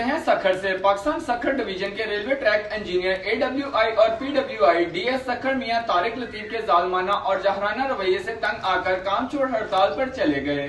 करते हैं सखर से। पाकिस्तान सखर डिवीजन के रेलवे ट्रैक इंजीनियर AWI और PWI DS सखर मियां तारिक लतीफ के जालमाना और जहराना रवैये से तंग आकर काम छोड़ हड़ताल पर चले गए।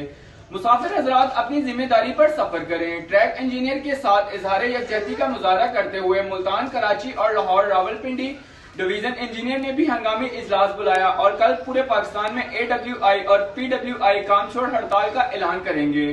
मुसाफिर हजरात अपनी जिम्मेदारी पर सफर करें। ट्रैक इंजीनियर के साथ इजहार यकजहती का मुजाहरा करते हुए मुल्तान, कराची और लाहौर रावलपिंडी डिवीजन इंजीनियर ने भी हंगामी इजलास बुलाया और कल पूरे पाकिस्तान में AWI और PWI काम छोड़ हड़ताल का ऐलान करेंगे।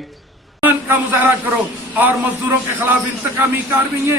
का मुजाहरा करो और मजदूरों के खिलाफ इंतकामी कार्रवाई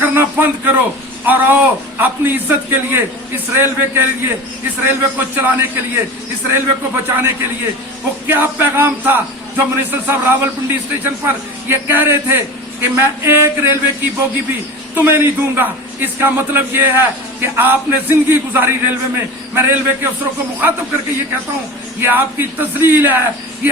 करना बंद करो और आओ अपनी इज्जत के लिए, इस रेलवे के लिए, इस रेलवे को चलाने के लिए, इस रेलवे को बचाने के लिए। वो क्या पैगाम था जो मिनिस्टर साहब रावलपिंडी स्टेशन पर ये कह रहे थे कि मैं एक रेलवे की बोगी भी तुम्हें नहीं दूंगा। इसका मतलब ये है कि आपने जिंदगी गुजारी रेलवे में। मैं रेलवे के अफसरों को मुखातब करके ये कहता हूँ, ये आपकी तजलील है, ये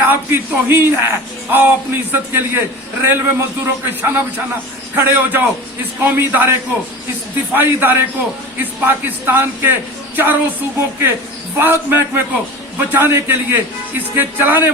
आपकी तौहीन है। आओ अपनी इज्जत के लिए रेलवे मजदूरों के शाना बिशाना खड़े हो जाओ। इस कौमी इदारे को, इस दिफाई इदारे को, इस पाकिस्तान के चारों सूबों के वाद महकमे को बचाने के लिए, इसके चलाने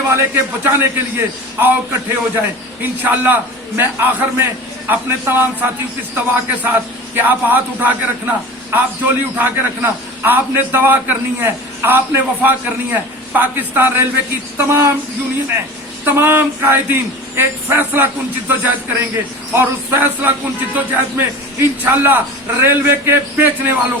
वाले के बचाने के लिए आओ इकट्ठे हो जाएं। इंशाअल्लाह मैं आखिर में अपने तमाम साथियों की इस दवा के साथ कि आप हाथ उठा के रखना, आप झोली उठा के रखना, आपने दवा करनी है, आपने वफा करनी है। पाकिस्तान रेलवे की तमाम यूनियन है, तमाम कायदीन एक फैसला कुन जिद्दोजहद करेंगे और उस फैसला कुन जिद्दोजहद में इंशाअल्लाह रेलवे के बेचने वालों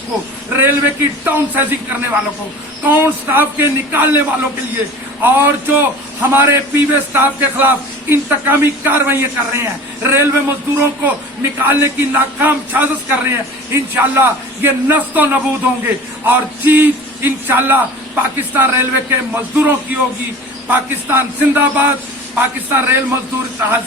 को, रेलवे की डाउन साइजिंग करने वालों को, काउंट स्टाफ के निकालने वालों के लिए और जो हमारे पीवे स्टाफ के खिलाफ इंतकामी कार्रवाई कर रहे हैं, रेलवे मजदूरों को निकालने की नाकाम साजिश कर रहे हैं, इंशाअल्लाह ये नस्तो नबूद होंगे और जीत इंशाअल्लाह पाकिस्तान रेलवे के मजदूरों की होगी। पाकिस्तान जिंदाबाद, पाकिस्तान रेल मजदूर इत्तेहाद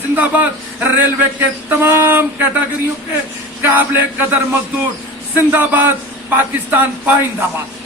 जिंदाबाद, रेलवे के तमाम कैटेगरियों के काबिले कदर मजदूर जिंदाबाद, पाकिस्तान पाइंदाबाद।